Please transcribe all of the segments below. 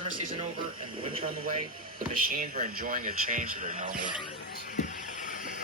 summer season over and winter on the way, the machines were enjoying a change to their normal duties.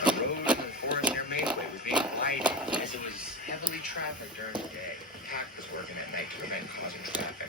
A road in the forest near Mayflower was being widened as it was heavily trafficked during the day. Pack was working at night to prevent causing traffic.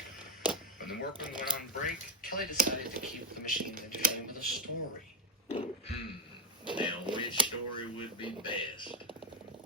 When the workmen went on break, Kelly decided to keep the machines entertained with a story. Now which story would be best?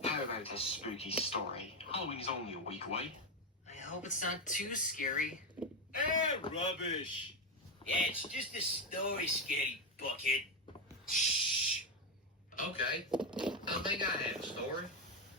How about a spooky story? Halloween's only a week away. I hope it's not too scary. Rubbish. Yeah, it's just a story, Scaredy Bucket. Shh. Okay, I think I have a story.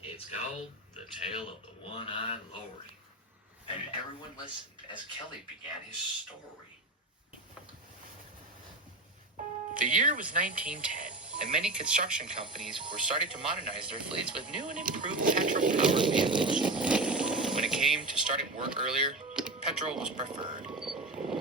It's called The Tale of the One-Eyed Lorry. And everyone listened as Kelly began his story. The year was 1910, and many construction companies were starting to modernize their fleets with new and improved petrol-powered vehicles. When it came to starting work earlier, petrol was preferred.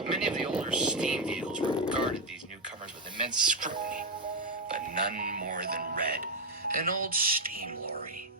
Many of the older steam vehicles regarded these newcomers with immense scrutiny, but none more than Red, an old steam lorry.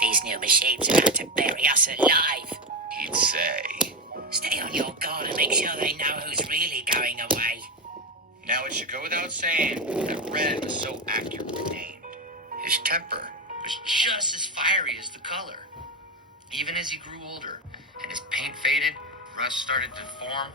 These new machines are out to bury us alive, He'd say. Stay on your guard and make sure they know who's really going away. Now it should go without saying that Red was so accurately named. His temper was just as fiery as the color. Even as he grew older and his paint faded, rust started to form,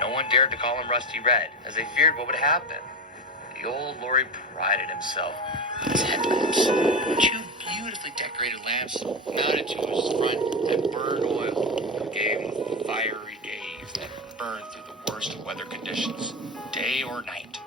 no one dared to call him Rusty Red, as they feared what would happen. The old lorry prided himself on his headlamps. Two beautifully decorated lamps mounted to his front that burned oil and gave him a fiery gaze that burned through the worst of weather conditions, day or night.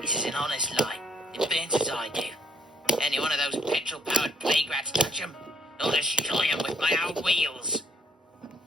This is an honest light. It burns as I do. Any one of those petrol-powered plague rats touch him, I'll destroy him with my own wheels.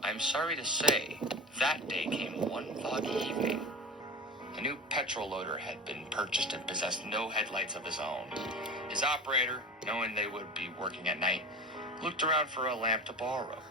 I'm sorry to say, that day came one foggy evening. The new petrol loader had been purchased and possessed no headlights of his own. His operator, knowing they would be working at night, looked around for a lamp to borrow,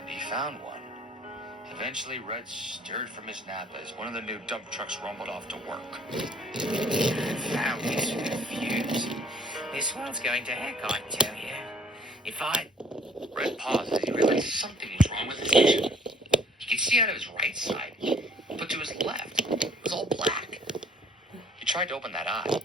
and he found one. Eventually, Red stirred from his nap as one of the new dump trucks rumbled off to work. Found this refuse. This one's going to heck, I tell you. If I... Red paused as he realized something was wrong with his vision. He could see out of his right side, but to his left, it was all black. He tried to open that eye,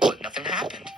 but nothing happened.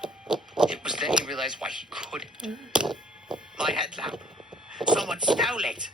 It was then he realized why he couldn't. My headlamp. Someone stole it.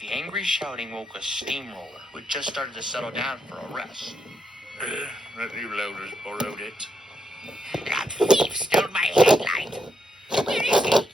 The angry shouting woke a steamroller, who had just started to settle down for a rest. That new loader's borrowed it. That thief stole my headlight. Where is he?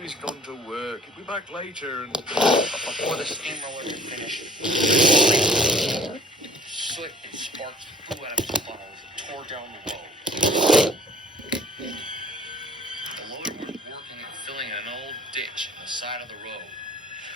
He's gone to work. He'll be back later and... But before the steamroller could finish, soot and sparks flew out of his funnel as it tore down the road. The loader was working and filling an old ditch in the side of the road.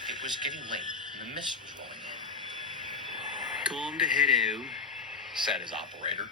It was getting late, and the mist was rolling in. Time to head out. Said his operator.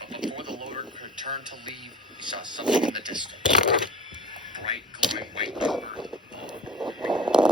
But before the loader could turn to leave, he saw something in the distance. A bright, glowing white number.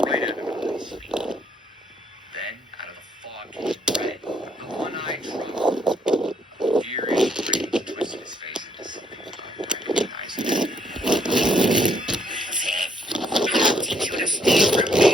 Right out of his feet. Then, out of the fog came Red, the one-eyed truck. A furious grin twisted his face into something unrecognizable. How did you escape from me?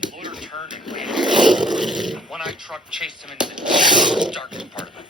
The loader turned and ran. The one-eyed truck chased him into the darkest part of it.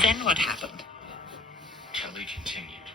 Then what happened? Kelly continued.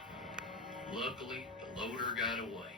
Luckily, the loader got away.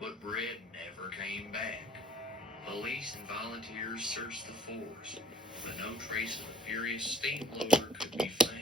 But Red never came back. Police and volunteers searched the forest, but no trace of the furious steam loader could be found.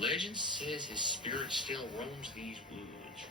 Legend says his spirit still roams these woods.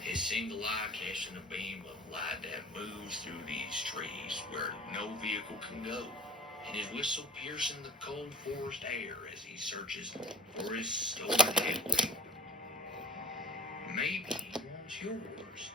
His single eye catching a beam of light that moves through these trees where no vehicle can go, and his whistle piercing the cold forest air as he searches for his stolen headlight. Maybe he wants yours.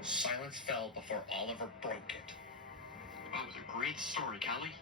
Silence fell before Oliver broke it. That was a great story, Kelly.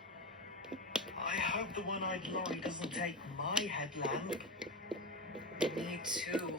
I hope the one-eyed lorry doesn't take my headlamp. Me too.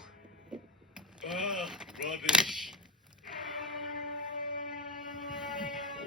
Rubbish.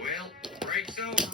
Well, break's over.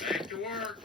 Back to work.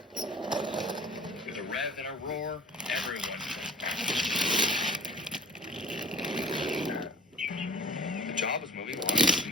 With a rev and a roar, everyone went back.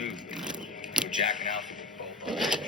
smoothly. We're jacking out with both arms.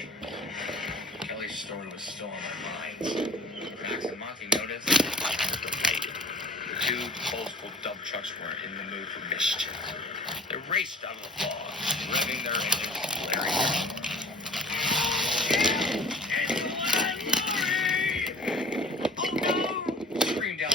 Kelly's story was still on their minds. Max and Monty noticed the light. The two boastful dump trucks were in the mood for mischief. They raced out of the fog, revving their engines and blaring. Screamed out.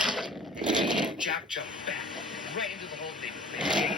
Jack jumped back, right into the hole they made.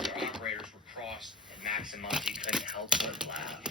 The operators were crossed, and Max and Monty couldn't help but laugh.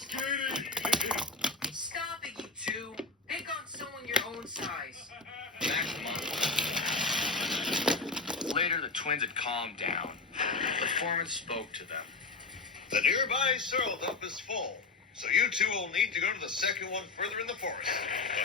Scaredy! Stop it, you two. Pick on someone your own size. Max and Monty. Later, the twins had calmed down. The foreman spoke to them. The nearby sorrel dump is full, so you two will need to go to the second one further in the forest.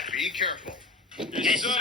But be careful. Yes, sir.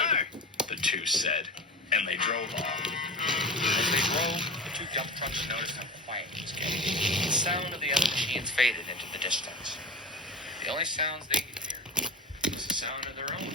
The two said, and they drove off. As they drove, the two dump trucks noticed how quiet it was getting. The sound of the other machines faded into the distance. The only sounds they could hear was the sound of their own.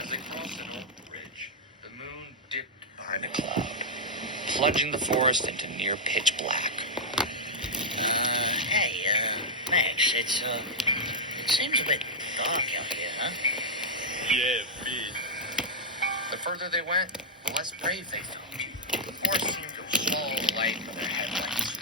As they crossed the north ridge, the moon dipped behind a cloud, plunging the forest into near pitch black. Hey, Max, it seems a bit dark out here, huh? Yeah, bit. The further they went, the less brave they felt. The forest seemed to swallow the light from their headlights.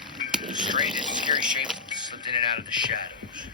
Strange and scary shapes slipped in and out of the shadows.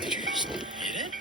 Did you just hit it?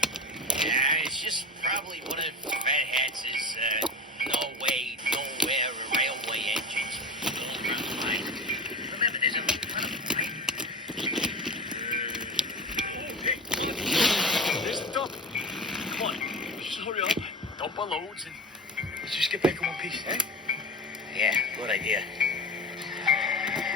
Yeah, it's just probably one of Fat Hats' no way, nowhere railway engines. Remember, there's a ton of them, right? There's a dump. Come on, just hurry up. Dump our loads and let's just get back in one piece, eh? Yeah, good idea.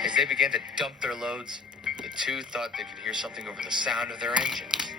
As they began to dump their loads, the two thought they could hear something over the sound of their engines.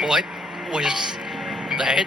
What was that?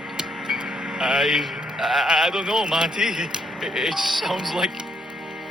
I don't know, Monty. It sounds like...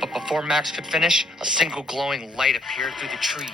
But before Max could finish, a single glowing light appeared through the trees.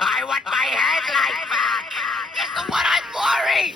I want my headlight back! It's the one on Lori!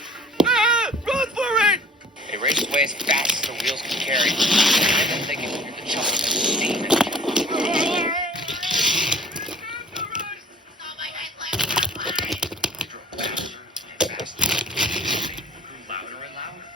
Run for it! They raced away as fast as the wheels could carry, and then they could hear the chuckle of steam engine. They drove faster and faster. They grew louder and louder.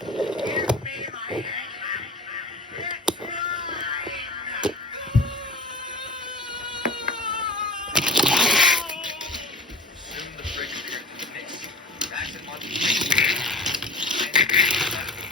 Give me my headlight! It's mine! Soon the bridge appeared through the mist. Max and Monty raced.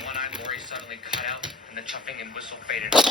One-eyed Lori suddenly cut out, and the chuffing and whistle faded away.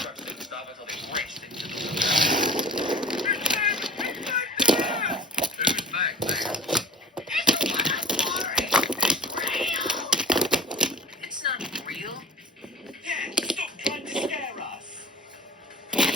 Trucks didn't stop until they raced into the woods. Who's back there? It's not real. Yeah, stop trying to scare us. Wait.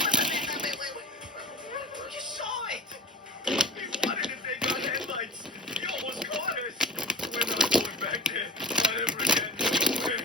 You saw it. He wanted to take our headlights. He almost caught us. We're not going back there. Not ever again. No way.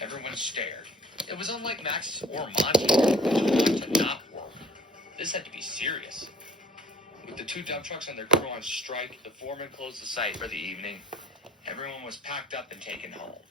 Everyone stared. It was unlike Max or Monty, which to not work. This had to be serious. With the two dump trucks and their crew on strike, the foreman closed the site for the evening. Everyone was packed up and taken home.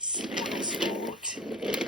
Sport.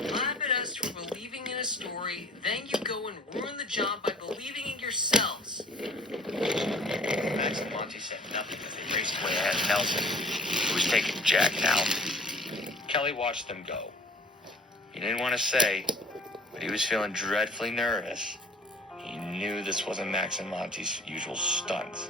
Laugh at us for believing in a story, then you go and ruin the job by believing in yourselves. Max and Monty said nothing as they raced away ahead of Nelson, who was taking Jack out. Kelly watched them go. He didn't want to say, but he was feeling dreadfully nervous. He knew this wasn't Max and Monty's usual stunts.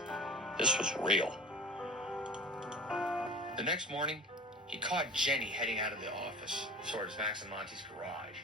This was real. The next morning, he caught Jenny heading out of the office towards Max and Monty's garage.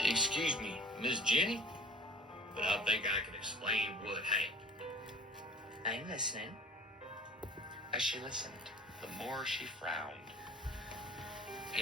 Excuse me, Miss Jenny? But I think I can explain what happened. I'm listening. As she listened, the more she frowned.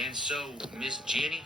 And so, Miss Jenny,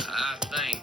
I think...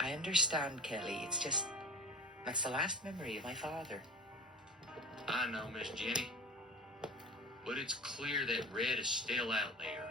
I understand, Kelly. It's just... that's the last memory of my father. I know, Miss Jenny. But it's clear that Red is still out there.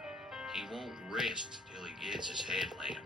He won't rest till he gets his headlamp.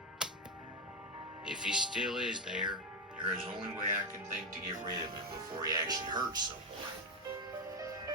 If he still is there, there is only way I can think to get rid of him before he actually hurts someone.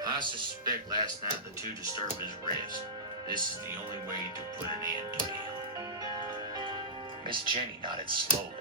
I suspect last night the two disturbed his rest. This is the only way to put an end to him. Miss Jenny nodded slowly,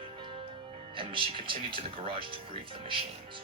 and she continued to the garage to brief the machines.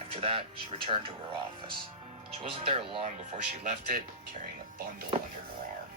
After that, she returned to her office. She wasn't there long before she left it, carrying a bundle under her arm.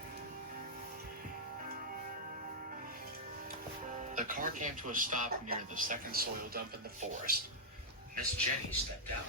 The car came to a stop near the second soil dump in the forest. Miss Jenny stepped out,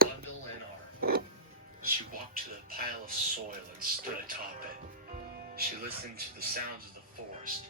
bundle in arm. She walked to the pile of soil and stood atop it. She listened to the sounds of the forest.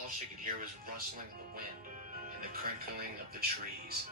All she could hear was rustling of the wind and the crinkling of the trees.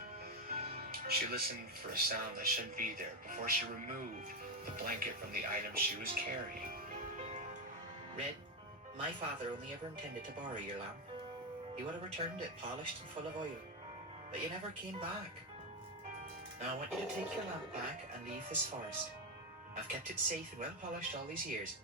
She listened for a sound that shouldn't be there before she removed the blanket from the item she was carrying. Red, my father only ever intended to borrow your lamp. He would have returned it polished and full of oil, but you never came back. Now I want you to take your lamp back and leave this forest. I've kept it safe and well polished all these years.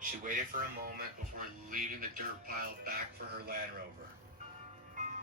She waited for a moment before leaving the dirt pile back for her Land Rover.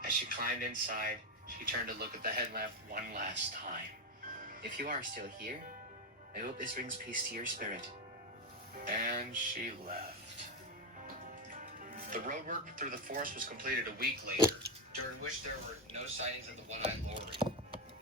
As she climbed inside, she turned to look at the headlamp one last time. If you are still here, I hope this brings peace to your spirit. And she left. The road work through the forest was completed a week later, during which there were no sightings of the one-eyed lorry.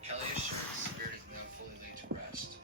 Kelly assured the spirit is now fully laid to rest.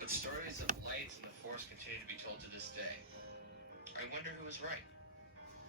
But stories of lights in the forest continue to be told to this day. I wonder who was right.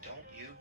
Don't you?